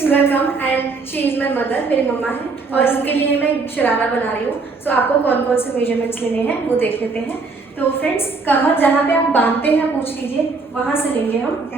Welcome and she is my mother, मेरी मम्मा है और उनके लिए मैं शरारा बना रही हूँ। सो आपको कौन कौन से मेजरमेंट्स लेने हैं वो देख लेते हैं। तो फ्रेंड्स, कमर जहाँ पे आप बांधते हैं पूछ लीजिए, वहाँ से लेंगे हम।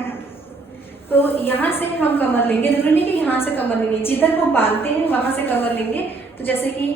तो यहाँ से हम कमर लेंगे, जरूरी नहीं कि यहाँ से कमर लेंगे, जिधर वो बांधते हैं वहाँ से कमर लेंगे। तो जैसे कि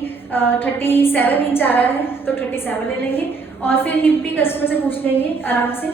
37 इंच आ रहा है तो 37 ले लेंगे। और फिर हिप भी कस्टमर से पूछ लेंगे आराम से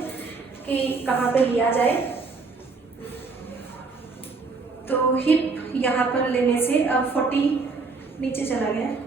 कि कहाँ पे लिया जाए। तो हिप यहाँ पर लेने से अब 40 नीचे चला गया है।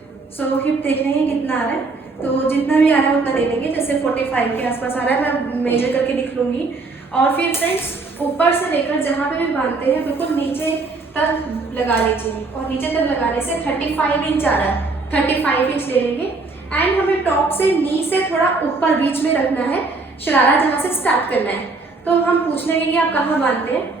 सो हिप देख लेंगे कितना आ रहा है, तो जितना भी आ रहा है उतना ले लेंगे। जैसे 45 के आसपास आ रहा है, मैं मेजर करके लिख लूँगी। और फिर फ्रेंड्स, ऊपर से लेकर जहाँ पे भी बांधते हैं बिल्कुल नीचे तक लगा लीजिए। और नीचे तक लगाने से 35 इंच आ रहा है, 35 इंच ले लेंगे। एंड हमें टॉप से नी से थोड़ा ऊपर बीच में रखना है, शरारा जहाँ से स्टार्ट करना है। तो हम पूछ लेंगे कि आप कहाँ बांधते हैं,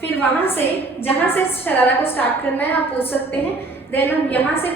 फिर वहाँ से जहाँ से शरारा को स्टार्ट करना है आप पूछ सकते हैं। देन हम यहाँ से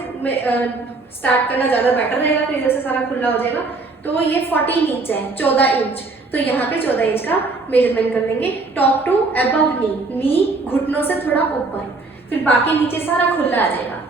स्टार्ट करना ज़्यादा बेटर रहेगा, फिर इधर से सारा खुला हो जाएगा। तो ये 14 इंच है, 14 इंच। तो यहाँ पे 14 इंच का मेजरमेंट कर लेंगे। टॉप टू अबव नी घुटनों से थोड़ा ऊपर, फिर बाकी नीचे सारा खुला आ जाएगा।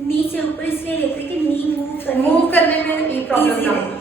नीचे ऊपर इसलिए लेते हैं कि नी मूव करने में ये प्रॉब्लम ना हो।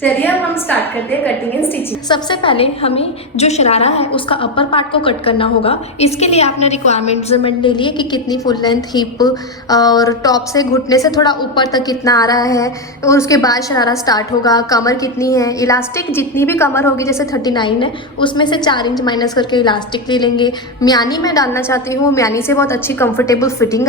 चलिए अब हम स्टार्ट करते हैं कटिंग एंड स्टिचिंग। सबसे पहले हमें जो शरारा है उसका अपर पार्ट को कट करना होगा। इसके लिए आपने रिक्वायरमेंट मेजरमेंट ले लिए कि कितनी फुल लेंथ हिप और टॉप से घुटने से थोड़ा ऊपर तक कितना आ रहा है, और उसके बाद शरारा स्टार्ट होगा। कमर कितनी है, इलास्टिक जितनी भी कमर होगी, जैसे 39 है उसमें से 4 इंच माइनस करके इलास्टिक ले लेंगे। म्यानी मैं डालना चाहती हूँ, म्यानी से बहुत अच्छी कंफर्टेबल फिटिंग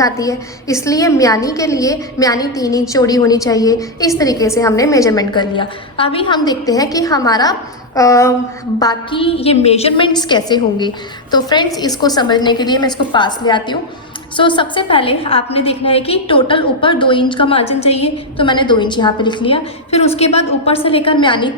आती है, इसलिए म्यानी के लिए म्यानी 3 इंच चौड़ी होनी चाहिए। इस तरीके से हमने मेजरमेंट कर लिया। अभी हम देखते हैं कि हमारा बाकी ये मेजरमेंट्स कैसे होंगे। तो फ्रेंड्स, इसको समझने के लिए मैं इसको पास ले आती हूँ। सबसे पहले आपने देखना है कि टोटल ऊपर 2 इंच का मार्जिन चाहिए, तो मैंने 2 इंच यहाँ पे लिख लिया। फिर उसके बाद ऊपर से लेकर म्यानी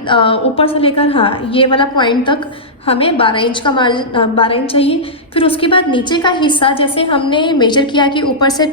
ऊपर से लेकर ये वाला पॉइंट तक हमें 12 इंच का मार्जिन 12 इंच चाहिए। फिर उसके बाद नीचे का हिस्सा जैसे हमने मेजर किया कि ऊपर से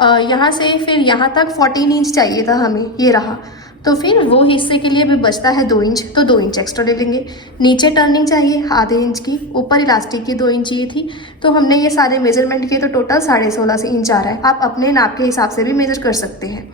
यहाँ से फिर यहाँ तक 14 इंच चाहिए था हमें, ये रहा। तो फिर वो हिस्से के लिए भी बचता है 2 इंच, तो 2 इंच एक्स्ट्रा ले लेंगे। नीचे टर्निंग चाहिए आधे इंच की, ऊपर इलास्टिक की 2 इंच चाहिए थी। तो हमने ये सारे मेजरमेंट किए तो टोटल 16.5 इंच आ रहा है। आप अपने नाप के हिसाब से भी मेजर कर सकते हैं।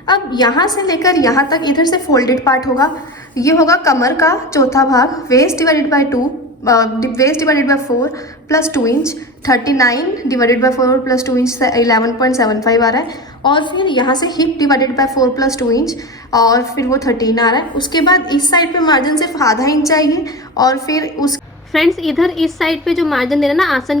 अब यहाँ से लेकर यहाँ तक इधर से फोल्डेड पार्ट होगा। ये होगा कमर का चौथा भाग, waist divided by 2, waist divided by 4 plus 2 inch, 39 divided by 4 plus 2 inch 11.75 आ रहा है। और फिर यहाँ से hip divided by 4 plus 2 inch, और फिर वो 13 आ रहा है। उसके बाद इस साइड पे मार्जिन सिर्फ आधा इंच चाहिए। और फिर उस फ्रेंड्स, इधर इस साइड पे जो मार्जिन देना ना आसन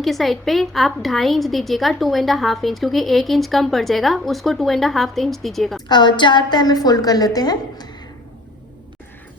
की साइड पे, आप 2.5 इंच दीजिएगा, 2.5 इंच, क्योंकि 1 इंच कम पड़ जाएगा, उसको 2.5 इंच दीजिएगा। 4 तह में फोल्ड कर लेते हैं।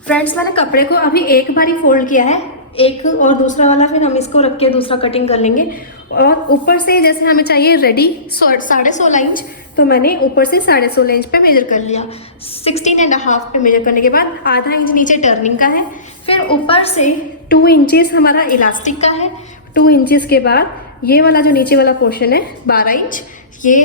फ्रेंड्स, मैंने कपड़े को अभी एक बार ही फोल्ड किया है, एक और दूसरा वाला फिर हम इसको रख के दूसरा कटिंग कर लेंगे। और ऊपर से जैसे हमें चाहिए रेडी 16.5 इंच, तो मैंने ऊपर से 16.5 इंच पे मेजर कर लिया। 16.5 पे मेजर करने के बाद आधा इंच नीचे टर्निंग का है। फिर ऊपर से 2 इंचेस हमारा इलास्टिक का है। 2 इंचेस के बाद ये वाला जो नीचे वाला पोर्शन है 12 इंच, ये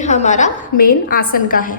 हमारा मेन आसन का है।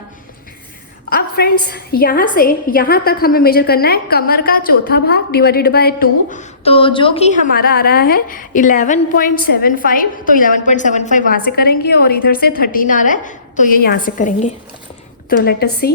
अब फ्रेंड्स, यहाँ से यहाँ तक हमें मेजर करना है कमर का चौथा भाग डिवाइडेड बाय 2, तो जो कि हमारा आ रहा है 11.75। तो 11.75 वहाँ से करेंगे और इधर से 13 आ रहा है, तो ये यहाँ से करेंगे। तो लेट अस सी,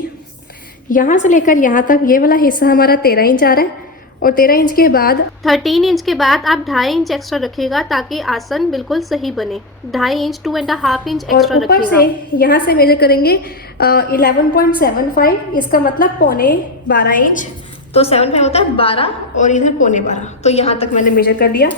यहाँ से लेकर यहाँ तक ये वाला हिस्सा हमारा 13 इंच आ रहा है। और 13 इंच के बाद 13 इंच के बाद आप 2.5 इंच एक्स्ट्रा रखिएगा ताकि आसन बिल्कुल सही बने। 2.5 इंच 2.5 इंच एक्स्ट्रा रखिएगा। और ऊपर से यहाँ से मेजर करेंगे 11.75, इसका मतलब 12.25 इंच। तो 75 होता है 12 और इधर 12.25, तो यहाँ तक मैंने मेजर कर लिया।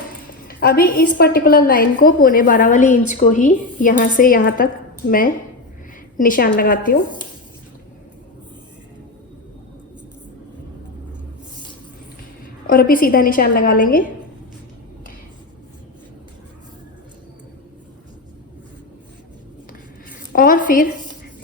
अभी इस पर्टिकुलर लाइन को 12.25 वाली इंच को ही यहाँ से यहाँ तक मैं निशान लगाती हूँ। और अभी सीधा निशान लगा लेंगे। और फिर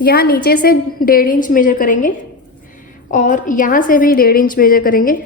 यहाँ नीचे से 1.5 इंच मेजर करेंगे और यहाँ से भी 1.5 इंच मेजर करेंगे।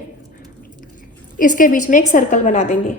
इसके बीच में एक सर्कल बना देंगे।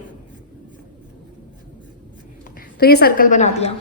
तो ये सर्कल बना दिया।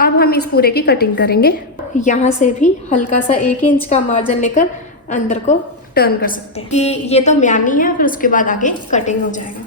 अब हम इस पूरे की कटिंग करेंगे। यहाँ से भी हल्का सा 1 इंच का मार्जिन लेकर अंदर को टर्न कर सकते हैं कि ये तो म्यानी है, फिर उसके बाद आगे कटिंग हो जाएगा।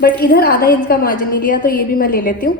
बट इधर आधा इंच का मार्जिन नहीं लिया, तो ये भी मैं ले लेती हूँ।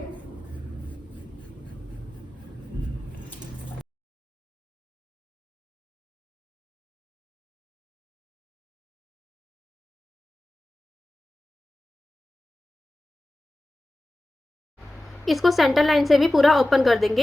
इसको सेंटर लाइन से भी पूरा ओपन कर देंगे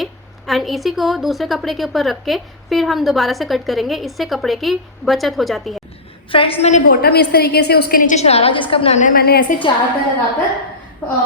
एंड इसी को दूसरे कपड़े के ऊपर रख के फिर हम दोबारा से कट करेंगे, इससे कपड़े की बचत हो जाती है। फ्रेंड्स, मैंने बॉटम इस तरीके से, उसके नीचे शरारा जिसका बनाना है, मैंने ऐसे 4 पैर लगाकर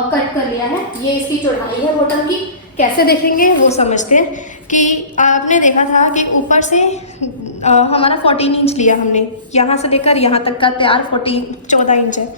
कट कर लिया है। ये इसकी चौड़ाई है बॉटम की। कैसे देखेंगे वो समझते हैं कि आपने देखा था कि ऊपर से हमारा 14 इंच लिया हमने, यहाँ से लेकर यहाँ तक का तैयार 14 इंच है।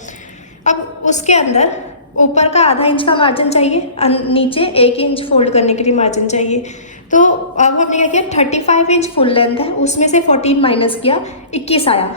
अब उसके अंदर ऊपर का आधा इंच का मार्जिन चाहिए, नीचे 1 इंच फोल्ड करने के लिए मार्जिन चाहिए। तो अब हमने क्या किया, 35 इंच फुल लेंथ है, उसमें से 14 माइनस किया, 21 आया।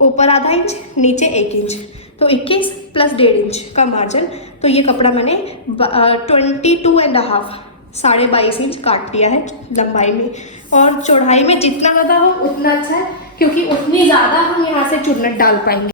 ऊपर आधा इंच, नीचे 1 इंच, तो 21 प्लस 1.5 इंच का मार्जिन। तो ये कपड़ा मैंने 22.5 22.5 इंच काट लिया है लंबाई में। और चौड़ाई में जितना ज़्यादा हो उतना अच्छा है, क्योंकि उतनी ज़्यादा हम यहाँ से चुन्नट डाल पाएंगे।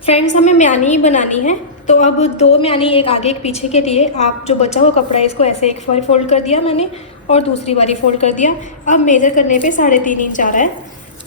फ्रेंड्स, हमें म्यानी ही बनानी है, तो अब 2 म्यानी, एक आगे एक पीछे के लिए आप जो बचा हुआ कपड़ा है इसको ऐसे एक बार फोल्ड कर दिया मैंने और दूसरी बारी फोल्ड कर दिया। अब मेजर करने पे 3.5 इंच आ रहा है,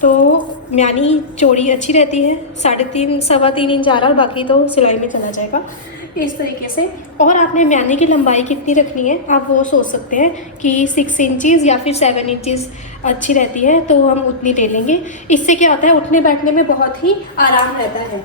तो म्यानी चौड़ी अच्छी रहती है। 3.5 सवा 3 इंच आ रहा है, बाकी तो सिलाई में चला जाएगा इस तरीके से। और आपने म्यानी की लंबाई कितनी रखनी है आप वो सोच सकते हैं कि 6 इंचज़ या फिर 7 इंचज़ अच्छी रहती है, तो हम उतनी ले लेंगे। इससे क्या होता है, उठने बैठने में बहुत ही आराम रहता है।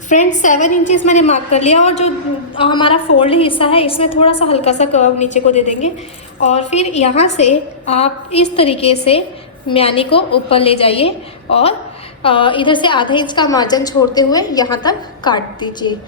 फ्रेंड्स, 7 इंचज़ मैंने मार्क कर लिया, और जो हमारा फोल्ड हिस्सा है इसमें थोड़ा सा हल्का सा कर्व नीचे को दे देंगे। और फिर यहाँ से आप इस तरीके से म्यानी को ऊपर ले जाइए और इधर से आधा इंच का मार्जिन छोड़ते हुए यहाँ तक काट दीजिए,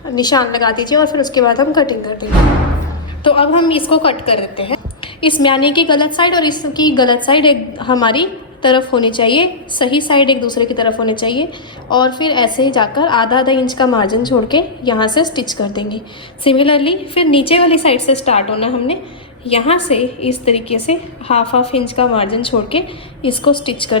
निशान लगा दीजिए, और फिर उसके बाद हम कटिंग कर देंगे। तो अब हम इसको कट कर देते हैं। इस म्यानी की गलत साइड और इसकी गलत साइड एक हमारी तरफ होनी चाहिए, सही साइड एक दूसरे की तरफ होनी चाहिए। और फिर ऐसे ही जाकर आधा इंच का मार्जिन छोड़ के यहाँ से स्टिच कर देंगे। सिमिलरली फिर नीचे वाली साइड से स्टार्ट होना, हमने यहाँ से इस तरीके से हाफ इंच का मार्जिन छोड़ के इसको स्टिच कर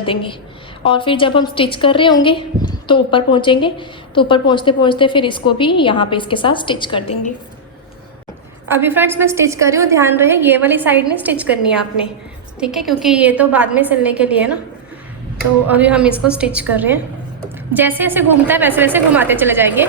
देंगे। और फिर जब हम स्टिच कर रहे होंगे तो ऊपर पहुँचेंगे, तो ऊपर पहुँचते पहुँचते फिर इसको भी यहाँ पे इसके साथ स्टिच कर देंगे। अभी फ्रेंड्स मैं स्टिच कर रही हूँ, ध्यान रहे ये वाली साइड में स्टिच करनी है आपने, ठीक है, क्योंकि ये तो बाद में सिलने के लिए है ना। तो अभी हम इसको स्टिच कर रहे हैं, जैसे जैसे घूमता है वैसे वैसे घुमाते चले जाएंगे।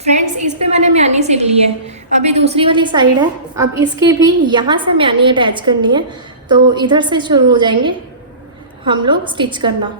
फ्रेंड्स, इस पे मैंने म्यानी सिल ली है। अभी दूसरी वाली साइड है, अब इसकी भी यहाँ से म्यानी अटैच करनी है, तो इधर से शुरू हो जाएंगे हम लोग स्टिच करना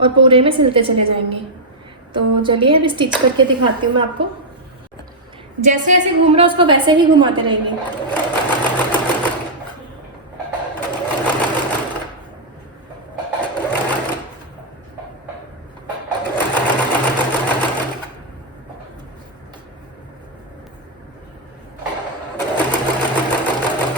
और पूरे में सिलते चले जाएंगे। तो चलिए अभी स्टिच करके दिखाती हूँ मैं आपको। जैसे जैसे घूम रहा है उसको वैसे ही घुमाते रहेंगे।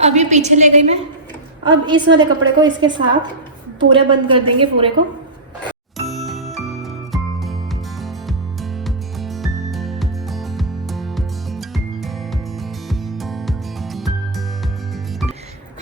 अभी पीछे ले गई मैं। अब इस वाले कपड़े को इसके साथ पूरे बंद कर देंगे, पूरे को।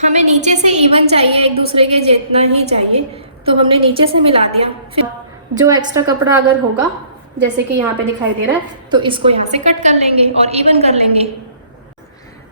हमें नीचे से इवन चाहिए, एक दूसरे के जितना ही चाहिए, तो हमने नीचे से मिला दिया। फिर जो एक्स्ट्रा कपड़ा अगर होगा, जैसे कि यहाँ पे दिखाई दे रहा है, तो इसको यहाँ से कट कर लेंगे और इवन कर लेंगे।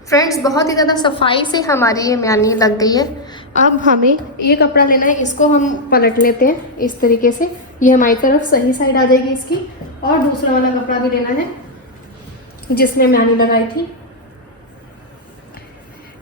फ्रेंड्स, बहुत ही ज़्यादा सफाई से हमारी ये म्यानी लग गई है। अब हमें ये कपड़ा लेना है, इसको हम पलट लेते हैं इस तरीके से, ये हमारी तरफ सही साइड आ जाएगी इसकी। और दूसरा वाला कपड़ा भी लेना है जिसमें म्यानी लगाई थी,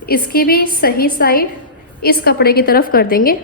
इसकी भी सही साइड इस कपड़े की तरफ कर देंगे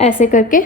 ऐसे करके।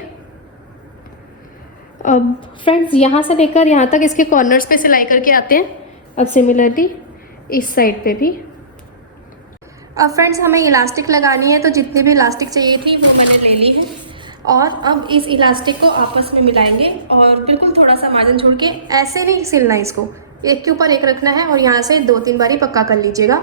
अब फ्रेंड्स, यहाँ से लेकर यहाँ तक इसके कॉर्नर्स पे सिलाई करके आते हैं। अब सिमिलरली इस साइड पे भी। अब फ्रेंड्स, हमें इलास्टिक लगानी है, तो जितनी भी इलास्टिक चाहिए थी वो मैंने ले ली है। और अब इस इलास्टिक को आपस में मिलाएंगे और बिल्कुल थोड़ा सा मार्जिन छोड़ के, ऐसे नहीं सिलना, इसको एक के ऊपर एक रखना है और यहाँ से 2-3 बारी पक्का कर लीजिएगा।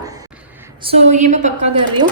सो ये मैं पक्का कर रही हूँ,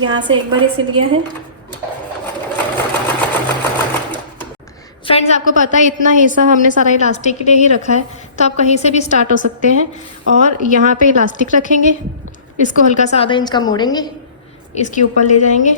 यहाँ से एक बार सिल गया है। फ्रेंड्स, आपको पता है इतना हिस्सा हमने सारा इलास्टिक के लिए ही रखा है, तो आप कहीं से भी स्टार्ट हो सकते हैं। और यहाँ पे इलास्टिक रखेंगे, इसको हल्का सा आधा इंच का मोड़ेंगे, इसके ऊपर ले जाएंगे,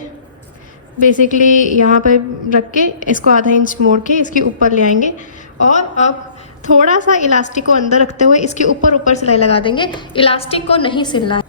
बेसिकली यहाँ पे रख के इसको आधा इंच मोड़ के इसके ऊपर ले आएंगे। और अब थोड़ा सा इलास्टिक को अंदर रखते हुए इसके ऊपर सिलाई लगा देंगे। इलास्टिक को नहीं सिलना है,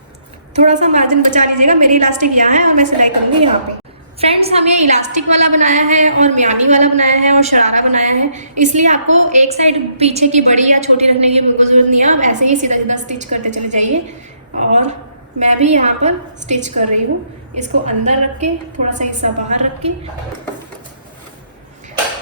थोड़ा सा मार्जिन बचा लीजिएगा। मेरी इलास्टिक यहाँ है और मैं सिलाई करूँगी यहाँ पे। फ्रेंड्स, हमने इलास्टिक वाला बनाया है और म्यानी वाला बनाया है और शरारा बनाया है, इसलिए आपको एक साइड पीछे की बड़ी या छोटी रखने की बिल्कुल ज़रूरत नहीं है। आप ऐसे ही सीधा सीधा स्टिच करते चले जाइए। और मैं भी यहाँ पर स्टिच कर रही हूँ, इसको अंदर रख के थोड़ा सा हिस्सा बाहर रख के।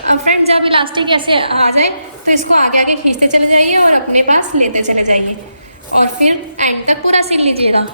अब फ्रेंड्स, जब इलास्टिक ऐसे आ जाए तो इसको आगे आगे खींचते चले जाइए और अपने पास लेते चले जाइए और फिर एंड तक पूरा सिल लीजिएगा।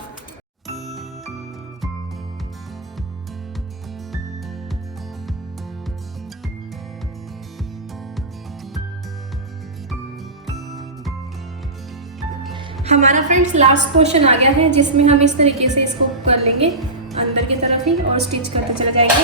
हमारा फ्रेंड्स लास्ट पोर्शन आ गया है, जिसमें हम इस तरीके से इसको कर लेंगे अंदर की तरफ ही और स्टिच करते चले जाएंगे।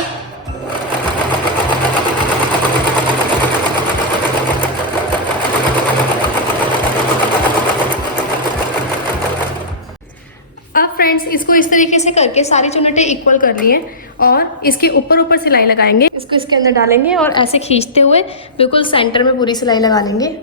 अब फ्रेंड्स, इसको इस तरीके से करके सारी चुन्नटें इक्वल कर लिए और इसके ऊपर सिलाई लगाएंगे। इसको इसके अंदर डालेंगे और ऐसे खींचते हुए बिल्कुल सेंटर में पूरी सिलाई लगा लेंगे।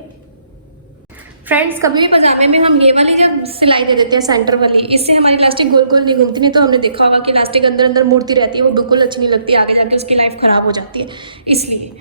फ्रेंड्स, कभी भी पजामे में हम ये वाली जब सिलाई दे देते हैं सेंटर वाली, इससे हमारी इलास्टिक गोल गोल नहीं घूमती। नहीं तो हमने देखा होगा कि इलास्टिक अंदर अंदर मुड़ती रहती है, वो बिल्कुल अच्छी नहीं लगती, आगे जाके उसकी लाइफ ख़राब हो जाती है। इसलिए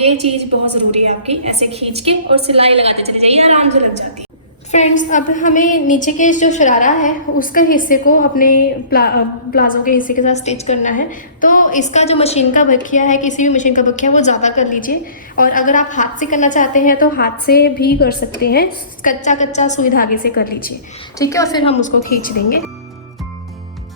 ये चीज़ बहुत ज़रूरी है आपकी, ऐसे खींच के और सिलाई लगाते चले जाइए, आराम से लग जाती है। फ्रेंड्स, अब हमें नीचे के जो शरारा है उसका हिस्से को अपने प्लाजो के हिस्से के साथ स्टिच करना है। तो इसका जो मशीन का बखिया है, किसी भी मशीन का बखिया, वो ज़्यादा कर लीजिए। और अगर आप हाथ से करना चाहते हैं तो हाथ से भी कर सकते हैं, कच्चा सुई धागे से कर लीजिए, ठीक है। और फिर हम उसको खींच देंगे।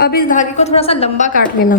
अब इस धागे को थोड़ा सा लंबा काट लेना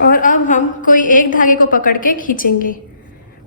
और अब हम कोई एक धागे को पकड़ के खींचेंगे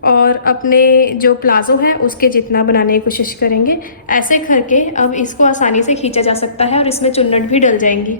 और अपने जो प्लाजो है उसके जितना बनाने की कोशिश करेंगे। ऐसे करके अब इसको आसानी से खींचा जा सकता है और इसमें चुन्नट भी डल जाएंगी।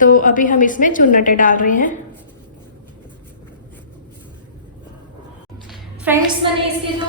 तो अभी हम इसमें चुन्नटें डाल रहे हैं। फ्रेंड्स, मैंने इसके जो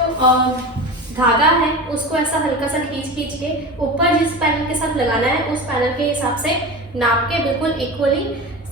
धागा है उसको ऐसा हल्का सा खींच के ऊपर जिस पैनल के साथ लगाना है उस पैनल के हिसाब से नाप के बिल्कुल इक्वली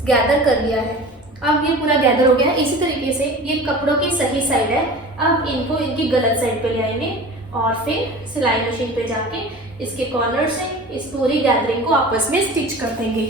गैदर कर लिया है। अब ये पूरा गैदर हो गया है। इसी तरीके से ये कपड़ों की सही साइड है, अब इनको इनकी गलत साइड पे ले आएंगे और फिर सिलाई मशीन पे जाके इसके कॉर्नर से इस पूरी गैदरिंग को आपस में स्टिच कर देंगे।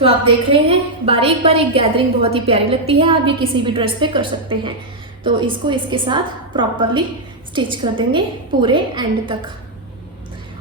तो आप देख रहे हैं बारीक बारीक गैदरिंग बहुत ही प्यारी लगती है, आप ये किसी भी ड्रेस पे कर सकते हैं। तो इसको इसके साथ प्रॉपरली स्टिच कर देंगे पूरे एंड तक।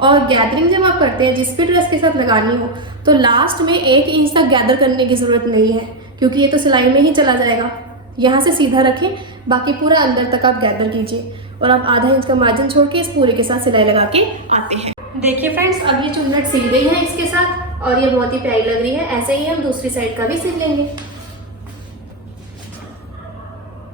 और गैदरिंग जब आप करते हैं जिस भी ड्रेस के साथ लगानी हो तो लास्ट में 1 इंच तक गैदर करने की ज़रूरत नहीं है, क्योंकि ये तो सिलाई में ही चला जाएगा। यहाँ से सीधा रखें, बाकी पूरा अंदर तक आप गैदर कीजिए और आप आधा इंच का मार्जिन छोड़ के इस पूरे के साथ सिलाई लगा के आते हैं। देखिए फ्रेंड्स, अब ये चुन्नट सिल गई है इसके साथ और ये बहुत ही प्यारी लग रही है। ऐसे ही हम दूसरी साइड का भी सिल लेंगे।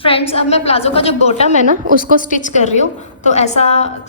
फ्रेंड्स, अब मैं प्लाजो का जो बॉटम है ना उसको स्टिच कर रही हूँ। तो ऐसा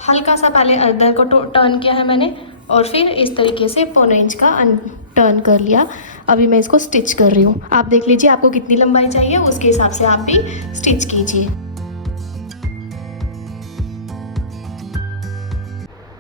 हल्का सा पहले अंदर को टर्न किया है मैंने और फिर इस तरीके से 1.25 इंच का टर्न कर लिया। अभी मैं इसको स्टिच कर रही हूँ। आप देख लीजिए आपको कितनी लंबाई चाहिए, उसके हिसाब से आप भी स्टिच कीजिए।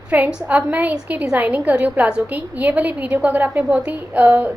फ्रेंड्स, अब मैं इसकी डिज़ाइनिंग कर रही हूँ प्लाजो की। ये वाली वीडियो को अगर आपने बहुत ही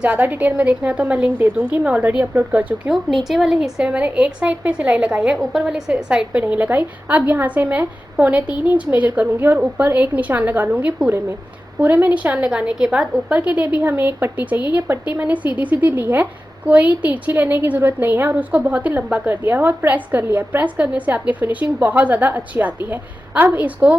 ज़्यादा डिटेल में देखना है तो मैं लिंक दे दूँगी, मैं ऑलरेडी अपलोड कर चुकी हूँ। नीचे वाले हिस्से में मैंने एक साइड पे सिलाई लगाई है, ऊपर वाले साइड पे नहीं लगाई। अब यहाँ से मैं 3.25 इंच मेजर करूँगी और ऊपर एक निशान लगा लूँगी पूरे में निशान लगाने के बाद ऊपर के लिए भी हमें एक पट्टी चाहिए। ये पट्टी मैंने सीधी सीधी ली है, कोई तिरछी लेने की ज़रूरत नहीं है और उसको बहुत ही लंबा कर दिया है और प्रेस कर लिया। प्रेस करने से आपकी फिनिशिंग बहुत ज़्यादा अच्छी आती है। अब इसको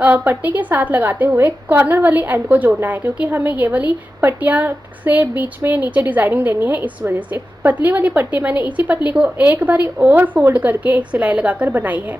पट्टी के साथ लगाते हुए कॉर्नर वाली एंड को जोड़ना है, क्योंकि हमें ये वाली पट्टियाँ से बीच में नीचे डिज़ाइनिंग देनी है। इस वजह से पतली वाली पट्टी मैंने इसी पतली को एक बारी और फोल्ड करके एक सिलाई लगाकर बनाई है।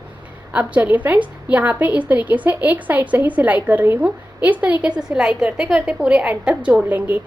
अब चलिए फ्रेंड्स, यहाँ पे इस तरीके से एक साइड से ही सिलाई कर रही हूँ। इस तरीके से सिलाई करते करते पूरे एंड तक जोड़ लेंगे।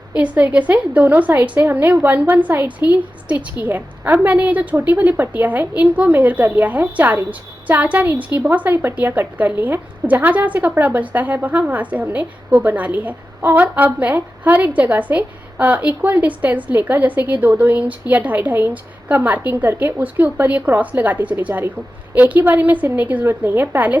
इस तरीके से दोनों साइड से हमने 1 साइड ही स्टिच की है। अब मैंने ये जो छोटी वाली पट्टियाँ हैं इनको मेजर कर लिया है 4 इंच। 4-4 इंच की बहुत सारी पट्टियाँ कट कर ली हैं। जहाँ जहाँ से कपड़ा बचता है वहाँ से हमने वो बना ली है। और अब मैं हर एक जगह से इक्वल डिस्टेंस लेकर, जैसे कि 2-2 इंच या 2.5-2.5 इंच का मार्किंग करके उसके ऊपर ये क्रॉस लगाती चली जा रही हूँ। एक ही बारी में सिलने की ज़रूरत नहीं है, पहले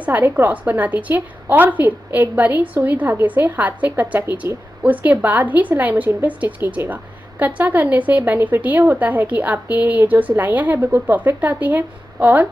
सारे क्रॉस बना दीजिए और फिर एक बारी सुई धागे से हाथ से कच्चा कीजिए, उसके बाद ही सिलाई मशीन पे स्टिच कीजिएगा। कच्चा करने से बेनिफिट ये होता है कि आपकी ये जो सिलाइयाँ हैं बिल्कुल परफेक्ट आती हैं और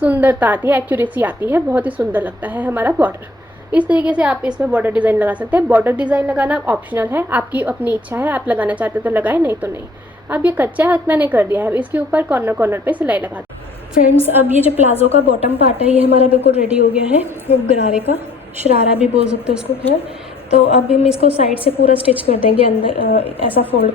सुंदरता आती है, एक्यूरेसी आती है, बहुत ही सुंदर लगता है हमारा बॉर्डर। इस तरीके से आप इसमें बॉर्डर डिज़ाइन लगा सकते हैं। बॉर्डर डिज़ाइन लगाना ऑप्शनल है, आपकी अपनी इच्छा है, आप लगाना चाहते तो लगाएं, नहीं तो नहीं। अब ये कच्चा हाथ मैंने कर दिया है, इसके ऊपर कॉर्नर कॉर्नर पे सिलाई लगा दी। फ्रेंड्स, अब ये जो प्लाज़ो का बॉटम पार्ट है ये हमारा बिल्कुल रेडी हो गया है। वो गरारे का, शरारा भी बोल सकते हो उसको। खैर, तो अब हम इसको साइड से पूरा स्टिच कर देंगे, अंदर ऐसा फोल्ड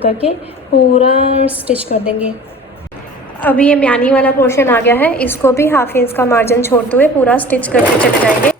करके पूरा स्टिच कर देंगे। अभी ये म्यानी वाला पोर्शन आ गया है, इसको भी 1/2 इंच का मार्जिन छोड़ते हुए पूरा स्टिच करके चले जाएंगे।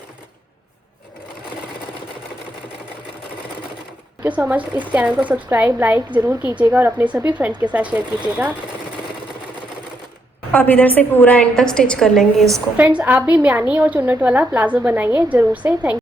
Thank you so much. इस चैनल को सब्सक्राइब, लाइक ज़रूर कीजिएगा और अपने सभी फ्रेंड्स के साथ शेयर कीजिएगा। अब इधर से पूरा एंड तक स्टिच कर लेंगे इसको। फ्रेंड्स, आप भी म्यानी और चुन्नट वाला प्लाजो बनाइए ज़रूर से। थैंक